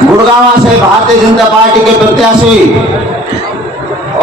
गुड़गांव से भारतीय जनता पार्टी के प्रत्याशी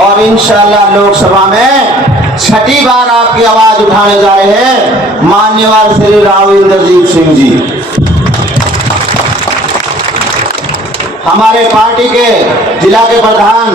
और इंशाअल्लाह लोकसभा में छठी बार आपकी आवाज उठाने जा रहे हैं मान्यवर श्री राव इंद्रजीत सिंह जी। हमारे पार्टी के जिला के प्रधान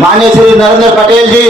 माननीय श्री नरेंद्र पटेल जी,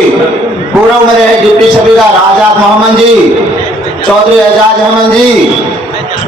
पूर्व में रहे डिप्टी स्पीकर आजाद मोहम्मद जी, चौधरी एजाज अहमद जी,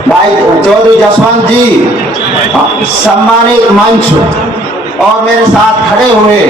भाई चौधरी जसवंत जी, सम्मानित मंच और मेरे साथ खड़े हुए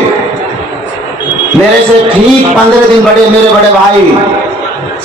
मेरे से ठीक 15 दिन बड़े मेरे बड़े भाई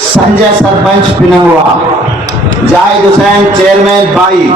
संजय सरपंच पिनहुआ, जाहिद हुसैन चेयरमैन भाई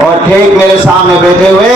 और ठीक मेरे सामने बैठे हुए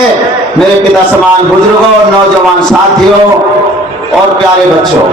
मेरे पिता समान बुजुर्गों, नौजवान साथियों और प्यारे बच्चों,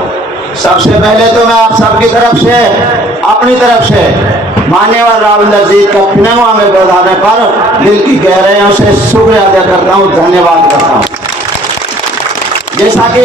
सबसे पहले तो मैं आप सबकी तरफ से अपनी तरफ से मान्यवर राव इंद्रजीत का पिनहुआ में बढ़ाने पर दिल की गहराइयों से शुक्रिया अदा करता हूँ, धन्यवाद करता हूँ। जैसा कि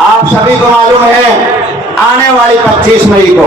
आप सभी को मालूम है, आने वाली 25 मई को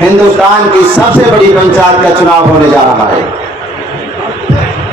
हिंदुस्तान की सबसे बड़ी पंचायत का चुनाव होने जा रहा है।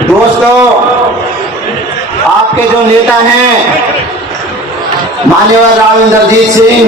दोस्तों, आपके जो नेता हैं मान्यवर राव इंद्रजीत सिंह,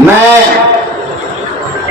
मैं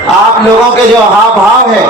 आप लोगों के जो हाव भाव है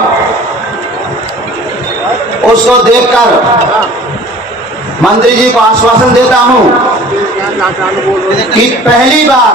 उसको देखकर मंत्री जी को आश्वासन देता हूं कि पहली बार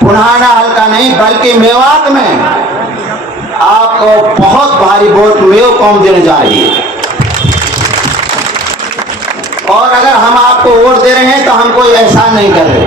पुराना हल्का नहीं बल्कि मेवात में आपको बहुत भारी वोट मेव कौम देने जा रही है। और अगर हम आपको वोट दे रहे हैं तो हम कोई एहसान नहीं कर रहे।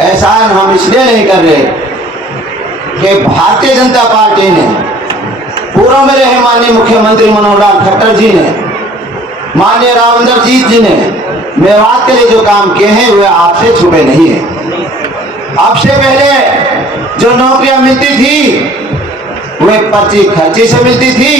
एहसान हम इसलिए नहीं कर रहे कि भारतीय जनता पार्टी ने, पूर्व में रहे माननीय मुख्यमंत्री मनोहर लाल खट्टर जी ने, माननीय राव इंद्रजीत जी ने मेवात के लिए जो काम किए हैं वे आपसे छुपे नहीं है। आपसे पहले जो नौकरियां मिलती थी वे पर्ची खर्ची से मिलती थी,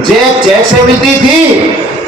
जेब चेक से मिलती थी।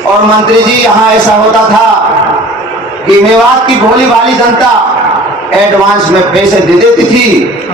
और मंत्री जी, यहाँ ऐसा होता था कि मेवात की भोली भाली जनता एडवांस में पैसे दे देती थी,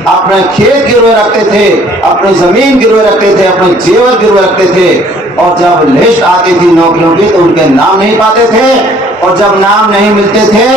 अपने खेत गिरवे रखते थे, अपनी जमीन गिरवे रखते थे, अपने जेवर गिरवे रखते थे। और जब लिस्ट आती थी नौकरियों की तो उनके नाम नहीं पाते थे, और जब नाम नहीं मिलते थे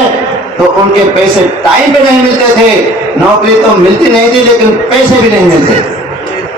तो उनके पैसे टाइम पे नहीं मिलते थे। नौकरी तो मिलती नहीं थी लेकिन पैसे भी नहीं मिलते।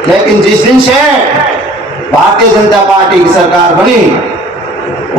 लेकिन जिस दिन से भारतीय जनता पार्टी की सरकार बनी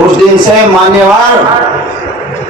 उस दिन से मान्यवर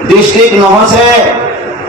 डिस्ट्रिक्ट 9 से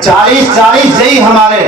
40 जई हमारे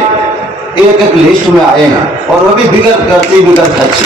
एक लिस्ट में आए हैं, और वो भी बिगड़ करती बिगड़ खर्ची।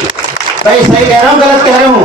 भाई सही कह रहा हूँ गलत कह रहा हूँ?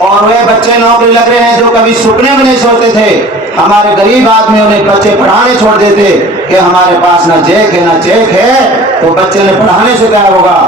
और वे बच्चे नौकरी लग रहे हैं जो कभी सुपने में नहीं सोचते थे। हमारे गरीब आदमी उन्हें बच्चे पढ़ाने छोड़ देते कि हमारे पास ना जेक है ना चेक है, तो बच्चे ने पढ़ाने से क्या होगा।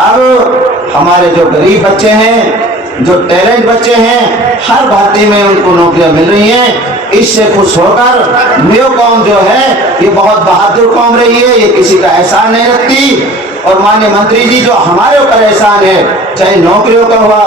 अब हमारे जो गरीब बच्चे हैं, जो टैलेंट बच्चे हैं, हर भारतीय में उनको नौकरियां मिल रही हैं। इससे खुश होकर मेव कौम जो है ये बहुत बहादुर कौम रही है, ये किसी का एहसान नहीं रखती। और माननीय मंत्री जी, जो हमारे ऊपर एहसान है, चाहे नौकरियों का हुआ,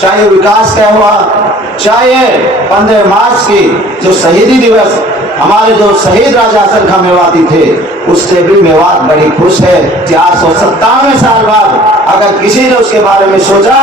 चाहे विकास का हुआ, चाहे 15 मार्च की जो शहीदी दिवस, हमारे जो शहीद राजा हसन खां मेवाती थे, उससे भी मेवात बड़ी खुश है। 497 साल बाद अगर किसी ने उसके बारे में सोचा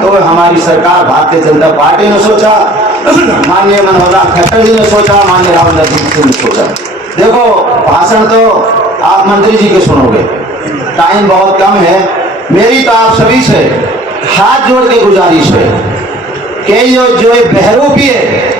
तो वह हमारी सरकार भारतीय जनता पार्टी ने सोचा, माननीय मनोहर लाल खट्टर जी ने सोचा, माननीय राव इंद्रजीत सिंह ने सोचा। देखो, भाषण तो आप मंत्री जी के सुनोगे, टाइम बहुत कम है। मेरी तो आप सभी से हाथ जोड़ के गुजारिश है कि जो ये बहरूपी है,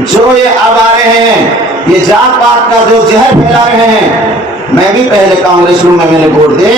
जो ये अब आ रहे हैं, ये जात पात का जो जहर फैला रहे हैं। मैं भी पहले कांग्रेस में मैंने वोट दिए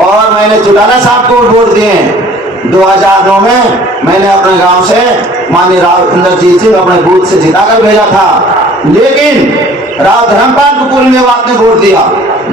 और मैंने चौटाला साहब को वोट दिए। 2009 में मैंने अपने गांव से माननीय राव इंद्रजीत सिंह अपने बूथ से जिताकर भेजा था, लेकिन राव धर्मपाल को पूरी मेवात ने वोट दिया।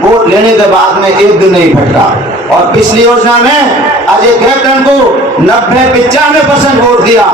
वोट लेने के बाद में एक दिन नहीं फटका। और पिछली योजना में अजय कैप्टन को 90-95% वोट दिया,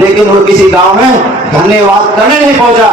लेकिन वो किसी गांव में धन्यवाद करने नहीं पहुंचा।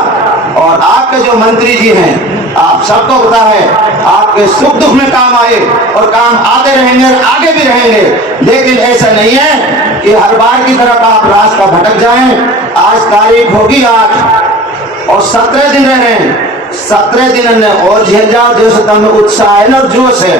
और आपके जो मंत्री जी हैं, आप सबको पता है, आपके सुख दुख में काम आए और काम आते रहेंगे और आगे भी रहेंगे। लेकिन ऐसा नहीं है कि हर बार की तरफ आप रास्ता भटक जाएं। आज तारीख होगी 8 और 17 दिन रह रहे हैं। 17 दिन और झेल जाओ, जैसे तब उत्साह है ना, जोश है।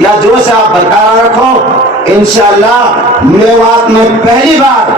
या जोश आप बरकरार रखो। इंशाअल्लाह मेवात में पहली बार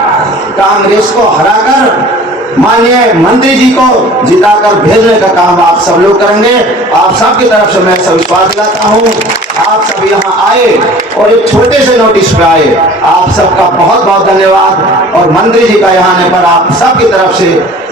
कांग्रेस को हराकर माननीय मंत्री जी को जिताकर भेजने का काम आप सब लोग करेंगे। आप सबकी तरफ से मैं सब विश्वास दिलाता हूँ। आप सब यहाँ आए और एक छोटे से नोटिस पे आए, आप सबका बहुत बहुत धन्यवाद। और मंत्री जी का यहाँ आने पर आप सबकी तरफ से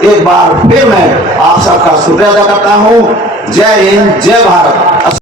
एक बार फिर मैं आप सबका शुक्रिया अदा करता हूँ। जय हिंद, जय भारत।